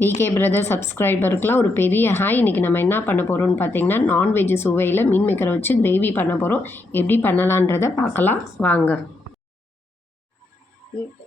VK brother சப்ஸ்கிரைபருக்குலாம் ஒரு பெரிய hi. இன்றைக்கி நம்ம என்ன பண்ண போகிறோம்னு பார்த்தீங்கன்னா, நான்வெஜ் சுவையில் மீன் மேக்கரை வச்சு கிரேவி பண்ண போகிறோம். எப்படி பண்ணலான்றதை பார்க்கலாம் வாங்க.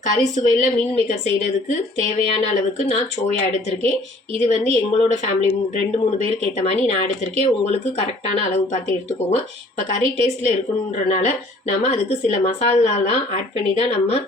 கறி சுவையில் மீன் மேக்கர் செய்கிறதுக்கு தேவையான அளவுக்கு நான் சோயா எடுத்திருக்கேன். இது வந்து எங்களோட ஃபேமிலி 2-3 பேருக்கு ஏற்ற மாதிரி நான் எடுத்திருக்கேன். உங்களுக்கு கரெக்டான அளவு பார்த்து எடுத்துக்கோங்க. இப்போ கறி டேஸ்ட்டில் இருக்குன்றனால நம்ம அதுக்கு சில மசாலாலாம் ஆட் பண்ணி தான் நம்ம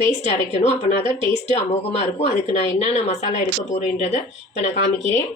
பேஸ்ட் அரைக்கணும். அப்போனா தான் டேஸ்ட்டு அமோகமாக இருக்கும். அதுக்கு நான் என்னென்ன மசாலா எடுக்க போகிறேன்றதை இப்போ நான் காமிக்கிறேன்.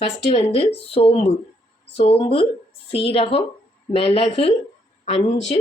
ஃபஸ்ட்டு வந்து சோம்பு, சீரகம், மிளகு 5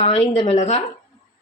காய்ந்த மிளகாய்,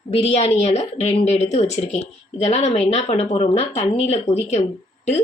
பிரியாணி இலை 2 எடுத்து வச்சுருக்கேன். இதெல்லாம் நம்ம என்ன பண்ண போகிறோம்னா, தண்ணியில் கொதிக்க விட்டு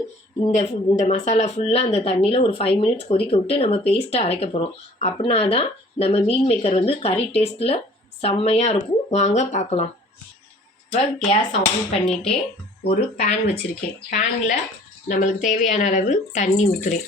இந்த மசாலா ஃபுல்லாக அந்த தண்ணியில் ஒரு 5 மினிட்ஸ் கொதிக்க விட்டு நம்ம பேஸ்ட்டை அரைக்க போகிறோம். அப்படின்னா தான் நம்ம மீன் மேக்கர் வந்து கறி டேஸ்ட்டில் செம்மையாக இருக்கும். வாங்க பார்க்கலாம். இப்போ கேஸ் ஆன் பண்ணிவிட்டு ஒரு பேன் வச்சுருக்கேன். பேனில் நம்மளுக்கு தேவையான அளவு தண்ணி ஊற்றுறேன்.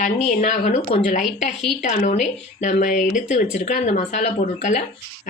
தண்ணி என்ன ஆகணும், கொஞ்சம் லைட்டாக ஹீட் ஆனோடனே நம்ம எடுத்து வச்சுருக்க அந்த மசாலா பொருட்களை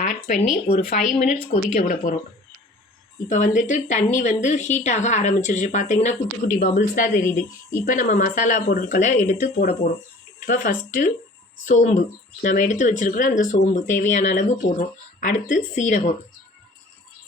ஆட் பண்ணி ஒரு 5 மினிட்ஸ் கொதிக்க விட போகிறோம். இப்போ வந்துட்டு தண்ணி வந்து ஹீட் ஆக ஆரம்பிச்சிருச்சு. பார்த்தீங்கன்னா குட்டி குட்டி பபுள்ஸ் தான் தெரியுது. இப்போ நம்ம மசாலா பொருட்களை எடுத்து போட போகிறோம். இப்போ ஃபஸ்ட்டு சோம்பு நம்ம எடுத்து வச்சுருக்கிற அந்த சோம்பு தேவையான அளவு போடுறோம். அடுத்து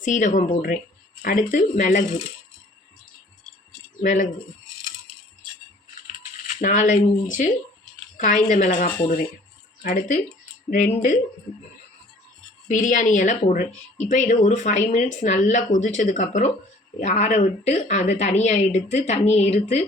சீரகம் போடுறேன். அடுத்து மிளகு 4-5 காய்ந்த மிளகாய் போடுறேன். அடுத்து 2 பிரியாணி இலை போடுறேன். இப்போ இது ஒரு 5 மினிட்ஸ் நல்லா கொதிச்சதுக்கப்புறம் ஆற விட்டு அதை தனியாக எடுத்து தண்ணியை இருத்து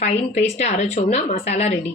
ஃபைன் பேஸ்ட்டாக அரைச்சோம்னா மசாலா ரெடி.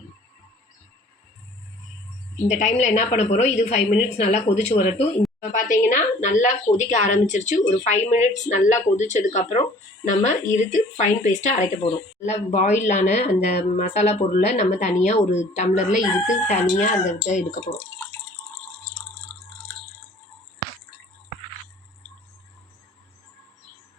இந்த டைமில் என்ன பண்ண போகிறோம், இது 5 மினிட்ஸ் நல்லா கொதிச்சு வரட்டும். இப்போ பார்த்தீங்கன்னா நல்லா கொதிக்க ஆரம்பிச்சிருச்சு. ஒரு 5 மினிட்ஸ் நல்லா கொதிச்சதுக்கப்புறம் நம்ம இருத்து ஃபைன் பேஸ்ட்டாக அரைக்க போகிறோம். நல்லா பாயிலான அந்த மசாலா பொருளை நம்ம தனியாக ஒரு டம்ளரில் இருத்து தனியாக அந்த இதை எடுக்க போகிறோம்.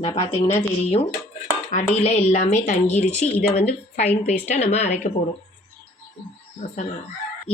இதை பார்த்தீங்கன்னா தெரியும், அடியில் எல்லாமே தங்கிருச்சு. இதை வந்து ஃபைன் பேஸ்ட்டாக நம்ம அரைக்க போகிறோம். மசாலா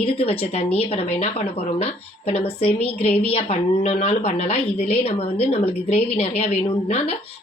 இருத்து வச்ச தண்ணி இப்போ நம்ம என்ன பண்ண போகிறோம்னா, இப்போ நம்ம செமி கிரேவியாக பண்ணனாலும் பண்ணலாம். இதிலே நம்ம வந்து நம்மளுக்கு கிரேவி நிறையா வேணும்னா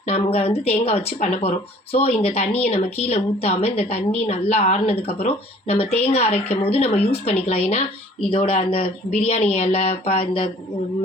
நம்ம வந்து தேங்காய் வச்சு பண்ண போகிறோம். ஸோ இந்த தண்ணியை நம்ம கீழே ஊற்றாமல் இந்த தண்ணி நல்லா ஆறுனதுக்கப்புறம் நம்ம தேங்காய் அரைக்கும் போது நம்ம யூஸ் பண்ணிக்கலாம். ஏன்னா இதோட அந்த பிரியாணி இலை இந்த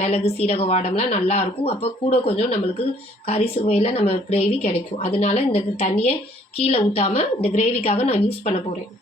மிளகு சீரக வாடம்லாம் நல்லாயிருக்கும். அப்போ கூட கொஞ்சம் நம்மளுக்கு கறி சுவையில் நம்ம கிரேவி கிடைக்கும். அதனால இந்த தண்ணியை கீழே ஊற்றாமல் இந்த கிரேவிக்காக நான் யூஸ் பண்ண போகிறேன்.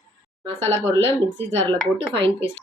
மசாலா பொருளை மிக்ஸி ஜாரில் போட்டு ஃபைன் பேஸ்ட்.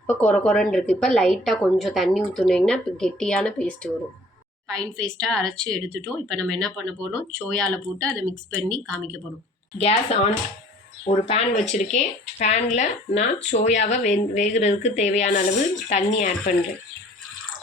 இப்போ கொரன்னு இருக்குது. இப்போ லைட்டாக கொஞ்சம் தண்ணி ஊற்றுனீங்கன்னா இப்போ கெட்டியான பேஸ்ட்டு வரும். ஃபைன் பேஸ்ட்டாக அரைச்சி எடுத்துட்டோம். இப்போ நம்ம என்ன பண்ண போகிறோம், சோயாவில் போட்டு அதை மிக்ஸ் பண்ணி காமிக்க போகிறோம். கேஸ் ஆன், ஒரு பேன் வச்சுருக்கேன். பேனில் நான் சோயாவை வேகிறதுக்கு தேவையான அளவு தண்ணி ஆட் பண்ணுறேன்.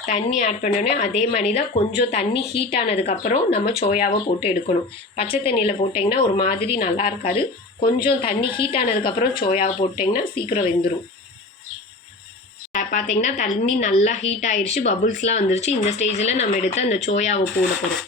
தண்ணி ஆட் பண்ணோன்னே அதே மாதிரி தான் கொஞ்சம் தண்ணி ஹீட் ஆனதுக்கப்புறம் நம்ம சோயாவை போட்டு எடுக்கணும். பச்சை தண்ணியில் போட்டிங்கன்னா ஒரு மாதிரி நல்லா இருக்காது. கொஞ்சம் தண்ணி ஹீட் ஆனதுக்கப்புறம் சோயாவை போட்டிங்கன்னா சீக்கிரம் வெந்துடும். பார்த்தீங்கன்னா தண்ணி நல்லா ஹீட் ஆயிடுச்சு, பபுள்ஸ்லாம் வந்துருச்சு. இந்த ஸ்டேஜில் நம்ம எடுத்து அந்த சோயாவை போட போகிறோம்.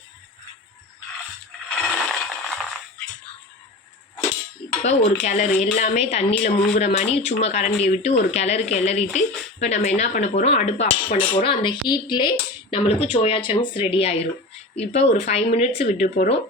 இப்போ ஒரு கிளறு எல்லாமே தண்ணியில் முங்குற மாதிரி சும்மா கரண்டியை விட்டு ஒரு கிளறிட்டு இப்போ நம்ம என்ன பண்ண போகிறோம், அடுப்பை ஆஃப் பண்ண போகிறோம். அந்த ஹீட்லே நம்மளுக்கு சோயா சங்க்ஸ் ரெடி ஆயிரும். இப்போ ஒரு 5 மினிட்ஸ் விட்டு போகிறோம்.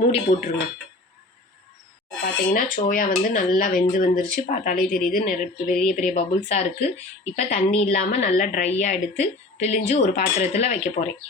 மூடி போட்டுருங்க. பார்த்தீங்கன்னா சோயா வந்து நல்லா வந்துருச்சு. பார்த்தாலே தெரியுது, பெரிய பெரிய பபுள்ஸாக இருக்குது. இப்போ தண்ணி இல்லாமல் நல்லா ட்ரையாக எடுத்து பிழிஞ்சு ஒரு பாத்திரத்தில் வைக்க போகிறேன்.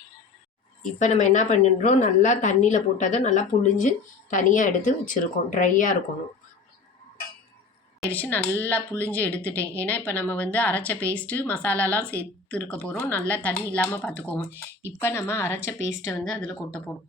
இப்போ நம்ம என்ன பண்ணிடுறோம், நல்லா தண்ணியில் போட்டால் தான் நல்லா புழிஞ்சு தனியாக எடுத்து வச்சுருக்கோம். ட்ரையாக இருக்கணும். நல்லா புழிஞ்சு எடுத்துட்டேன். ஏன்னா இப்போ நம்ம வந்து அரைச்ச பேஸ்ட்டு மசாலாலாம் சேர்த்து இருக்க போகிறோம். நல்லா தண்ணி இல்லாமல் பார்த்துக்கோங்க. இப்போ நம்ம அரைச்ச பேஸ்ட்டை வந்து அதில் கொட்ட போகிறோம்.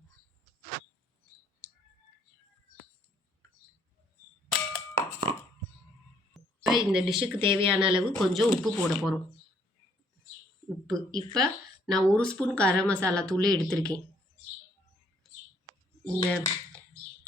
இந்த டிஷ்ஷுக்கு தேவையான அளவு கொஞ்சம் உப்பு போட போகிறோம். இப்போ நான் 1 ஸ்பூன் கரம் மசாலா தூள் எடுத்திருக்கேன். இந்த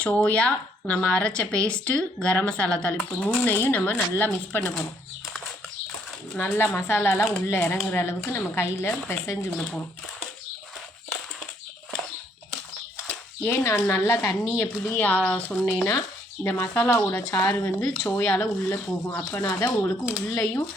சோயா, நம்ம அரைச்ச பேஸ்ட்டு, கரம் மசாலா தூள் இப்போ 3ஐயும் நம்ம நல்லா மிக்ஸ் பண்ண போகிறோம். நல்லா மசாலாலாம் உள்ளே இறங்குற அளவுக்கு நம்ம கையில் பிசைஞ்சு விட போகிறோம். ஏன் நான் நல்லா தண்ணியை சொன்னேன்னா, இந்த மசாலாவோட சாறு வந்து சோயாவில் உள்ளே போகும். அப்போனா தான் உங்களுக்கு உள்ளேயும்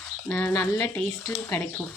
நல்ல டேஸ்ட்டு கிடைக்கும்.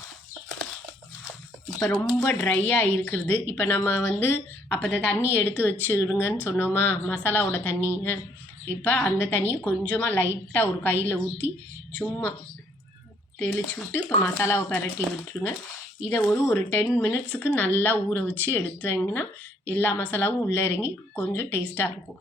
இப்போ ரொம்ப ட்ரையாக இருக்கிறது. இப்போ நம்ம வந்து அப்போ இந்த தண்ணி எடுத்து வச்சுடுங்கன்னு சொன்னோமா, மசாலாவோட தண்ணியை. இப்போ அந்த தண்ணியை கொஞ்சமாக லைட்டாக ஒரு கையில் ஊற்றி சும்மா தெளிச்சு விட்டு இப்போ மசாலாவை பரட்டி விட்டுருங்க. இதை ஒரு 10 மினிட்ஸுக்கு நல்லா ஊற வச்சு எடுத்தீங்கன்னா எல்லா மசாலாவும் உள்ளே இறங்கி கொஞ்சம் டேஸ்ட்டாக இருக்கும்.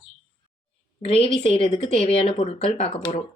கிரேவி செய்கிறதுக்கு தேவையான பொருட்கள் பார்க்க போகிறோம்.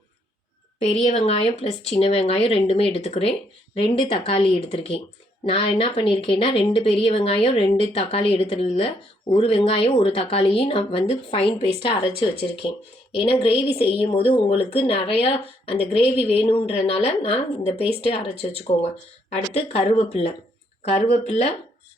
பெரிய வெங்காயம் ப்ளஸ் சின்ன வெங்காயம் ரெண்டுமே எடுத்துக்கிறேன். 2 தக்காளி எடுத்திருக்கேன். நான் என்ன பண்ணியிருக்கேன்னா 2 பெரிய வெங்காயம் 2 தக்காளி எடுத்துறதுல 1 வெங்காயம் 1 தக்காளியும் நான் வந்து ஃபைன் பேஸ்ட்டாக அரைச்சி வச்சுருக்கேன். ஏன்னா கிரேவி செய்யும் போது உங்களுக்கு நிறையா அந்த கிரேவி வேணுன்றனால நான் இந்த பேஸ்ட்டை அரைச்சி வச்சுக்கோங்க. அடுத்து கருவேப்பில்லை,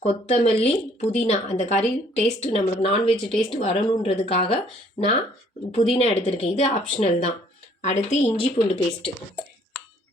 கொத்தமல்லி, புதினா. அந்த கறி டேஸ்ட்டு நம்மளுக்கு நான்வெஜ் டேஸ்ட்டு வரணுன்றதுக்காக நான் புதினா எடுத்திருக்கேன். இது ஆப்ஷனல் தான். அடுத்து இஞ்சி பூண்டு பேஸ்ட்டு.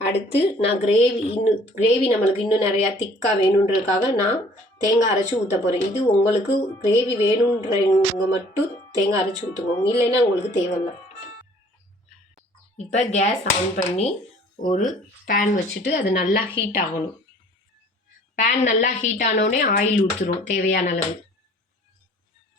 அடுத்து நான் கிரேவி நம்மளுக்கு இன்னும் நிறையா திக்காக வேணுன்றதுக்காக நான் தேங்காய் அரைச்சி ஊற்ற போகிறேன். இது உங்களுக்கு கிரேவி வேணுன்றவங்க மட்டும் தேங்காய் அரைச்சி ஊற்றுங்க, இல்லைன்னா உங்களுக்கு தேவையில்லை. இப்போ கேஸ் ஆன் பண்ணி ஒரு பேன் வச்சுட்டு அது நல்லா ஹீட் ஆகணும். பேன் நல்லா ஹீட் ஆனோடனே ஆயில் ஊற்றுரும் தேவையான அளவு.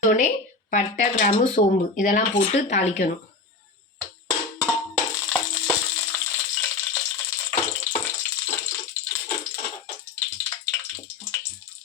உடனே பட்டை, கிராம்பு, சோம்பு இதெல்லாம் போட்டு தாளிக்கணும்.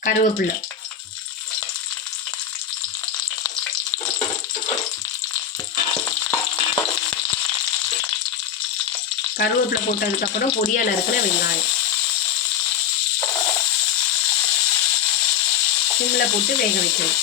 கருவேப்பிலை, போட்டதுக்கப்புறம் பொடியாக நறுக்கிற வெங்காயம் சிம்மில் போட்டு வேக வைக்கணும்.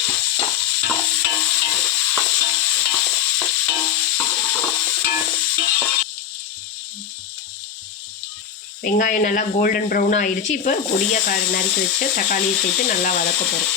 வெங்காயம் நல்லா கோல்டன் ப்ரௌனாக ஆயிடுச்சு. இப்போ பொடியாக நறுக்கி வச்ச தக்காளியை சேர்த்து நல்லா வதக்க போகிறோம்.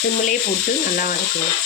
சிம்மிலே போட்டு நல்லா வதக்கணும்.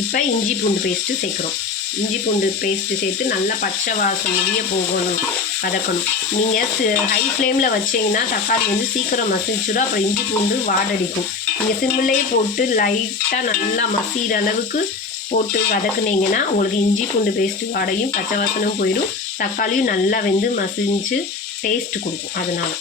இப்போ இஞ்சி பூண்டு பேஸ்ட்டு சேர்க்குறோம். இஞ்சி பூண்டு பேஸ்ட்டு சேர்த்து நல்லா பச்சை வாசம் முடிய போகணும், வதக்கணும். நீங்கள் ஹை ஃப்ளேமில் வச்சிங்கன்னா தக்காளி வந்து சீக்கிரம் மசிச்சிடும், அப்புறம் இஞ்சி பூண்டு வாடடிக்கும். நீங்கள் சிம்மிலே போட்டு லைட்டாக நல்லா மசிகிற அளவுக்கு போட்டு வதக்குனீங்கன்னா உங்களுக்கு இஞ்சி பூண்டு பேஸ்ட்டு வாடையும் பச்சை வாசனும் போயிடும், தக்காளியும் நல்லா வெந்து மசிஞ்சு டேஸ்ட்டு கொடுக்கும். அதனால்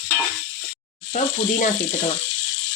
இப்போ புதினா சேர்த்துக்கலாம்.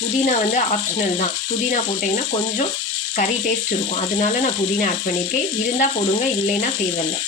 புதினா வந்து ஆப்ஷனல் தான். புதினா போட்டிங்கன்னா கொஞ்சம் கறி டேஸ்ட் இருக்கும், அதனால நான் புதினா ஆட் பண்ணியிருக்கேன். இருந்தால் போடுங்க, இல்லைன்னா தேவையில்லை.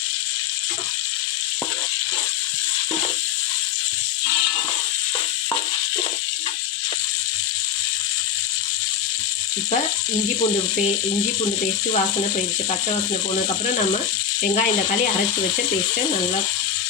இப்போ இஞ்சி பூண்டு பேஸ்ட்டு வாசனை போயிடுச்சு. பச்சை வாசனை போனதுக்கப்புறம் நம்ம வெங்காயம் தக்காளி அரைச்சி வச்ச பேஸ்ட்டை நல்லா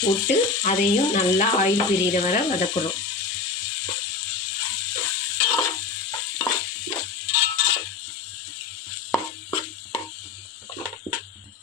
போட்டு அதையும் நல்லா ஆயில் பிரிகிற வரை வதக்கணும்.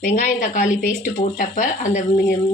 வெங்காயம் தக்காளி பேஸ்ட்டு போட்டப்போ அந்த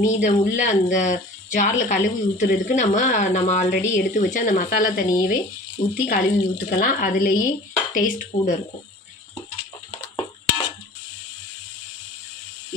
மீதம் உள்ள அந்த ஜாரில் கழுவி ஊற்றுறதுக்கு நம்ம ஆல்ரெடி எடுத்து வச்சு அந்த மசாலா தண்ணியவே ஊற்றி கழுவி ஊற்றுக்கலாம். அதுலேயே டேஸ்ட் கூட இருக்கும்.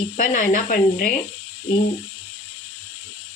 இப்போ நான் என்ன பண்ணுறேன்,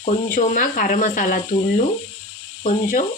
கொஞ்சமாக கரம் மசாலா தூளும் கொஞ்சம்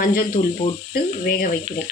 மஞ்சள் தூள் போட்டு வேக வைக்கிறேன்.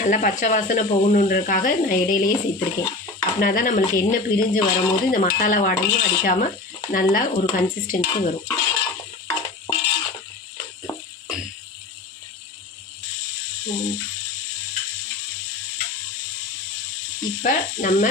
நல்லா பச்சை வாசனை போகணுன்றதுக்காக நான் இடையிலேயே சேர்த்துருக்கேன். அப்படின்னா தான் நம்மளுக்கு எண்ணெய் பிரிஞ்சு வரும்போது இந்த மசாலா வாடையும் அடிக்காமல் நல்லா ஒரு கன்சிஸ்டன்சி வரும். இப்போ நம்ம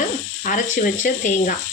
அரைச்சி வச்ச தேங்காய்,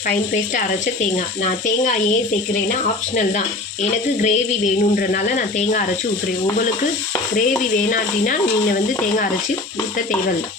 ஃபைன் பேஸ்ட்டாக அரைச்ச தேங்காய். நான் தேங்காய் ஏன் சேர்க்குறேன்னா ஆப்ஷனல் தான். எனக்கு கிரேவி வேணுன்றனால நான் தேங்காய் அரைச்சி ஊற்றுறேன். உங்களுக்கு கிரேவி வேணாட்டினா நீங்கள் வந்து தேங்காய் அரைச்சி ஊற்ற தேவையில்லை.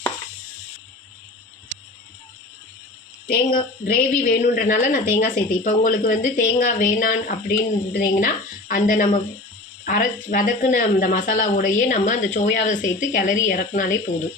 கிரேவி வேணுன்றனால நான் தேங்காய் சேர்த்தேன். இப்போ உங்களுக்கு வந்து தேங்காய் வேணான் அப்படின்றீங்கன்னா அந்த நம்ம வதக்குன அந்த மசாலாவோடையே நம்ம அந்த சோயாவை சேர்த்து கிளறி இறக்குனாலே போதும்.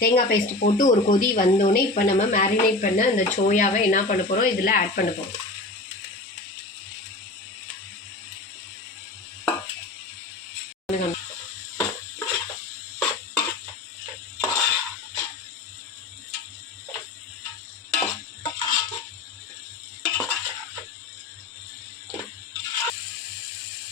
தேங்காய் பேஸ்ட்டு போட்டு ஒரு கொதி வந்தோடனே இப்போ நம்ம மேரினேட் பண்ண அந்த சோயாவை என்ன பண்ண போகிறோம், இதில் ஆட் பண்ண போகிறோம்.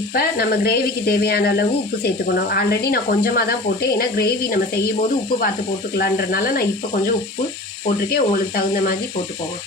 இப்போ நம்ம கிரேவிக்கு தேவையான அளவு உப்பு சேர்த்துக்கணும். ஆல்ரெடி நான் கொஞ்சமாக தான் போட்டேன், ஏன்னா கிரேவி நம்ம செய்யும் போது உப்பு பார்த்து போட்டுக்கலான்றனால நான் இப்போ கொஞ்சம் உப்பு போட்டிருக்கேன். உங்களுக்கு தகுந்த மாதிரி போட்டுக்கோங்க.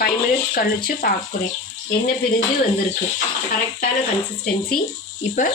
ஃபைவ் மினிட்ஸ் கழித்து பார்க்குறேன், எண்ணெய் பிரிஞ்சு வந்திருக்கு. கரெக்டான கன்சிஸ்டன்சி. இப்போ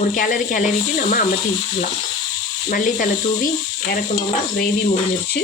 ஒரு கிளறிட்டு நம்ம அமர்த்தி வச்சுக்கலாம். மல்லித்தலை தூவி இறக்கணும்னா கிரேவி முடிஞ்சிருச்சு.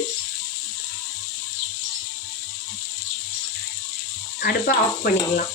அடுப்பை ஆஃப் பண்ணிடலாம்.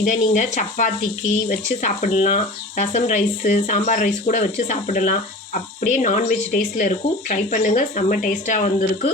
இதை நீங்கள் சப்பாத்திக்கு வச்சு சாப்பிடலாம், ரசம் ரைஸு, சாம்பார் ரைஸ் கூட வச்சு சாப்பிடலாம். அப்படியே நான்வெஜ் டேஸ்ட்டில் இருக்கும். ட்ரை பண்ணுங்கள், செம்ம டேஸ்ட்டாக வந்திருக்கு.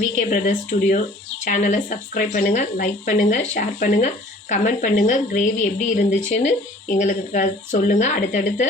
விகே பிரதர்ஸ் ஸ்டுடியோ சேனலை சப்ஸ்கிரைப் பண்ணுங்கள், லைக் பண்ணுங்கள், ஷேர் பண்ணுங்கள், கமெண்ட் பண்ணுங்கள். கிரேவி எப்படி இருந்துச்சுன்னு எங்களுக்கு சொல்லுங்கள். அடுத்தடுத்து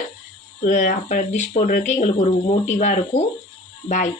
அப்போ டிஷ் போடுறதுக்கு எங்களுக்கு ஒரு மோட்டிவாக இருக்கும். பாய்.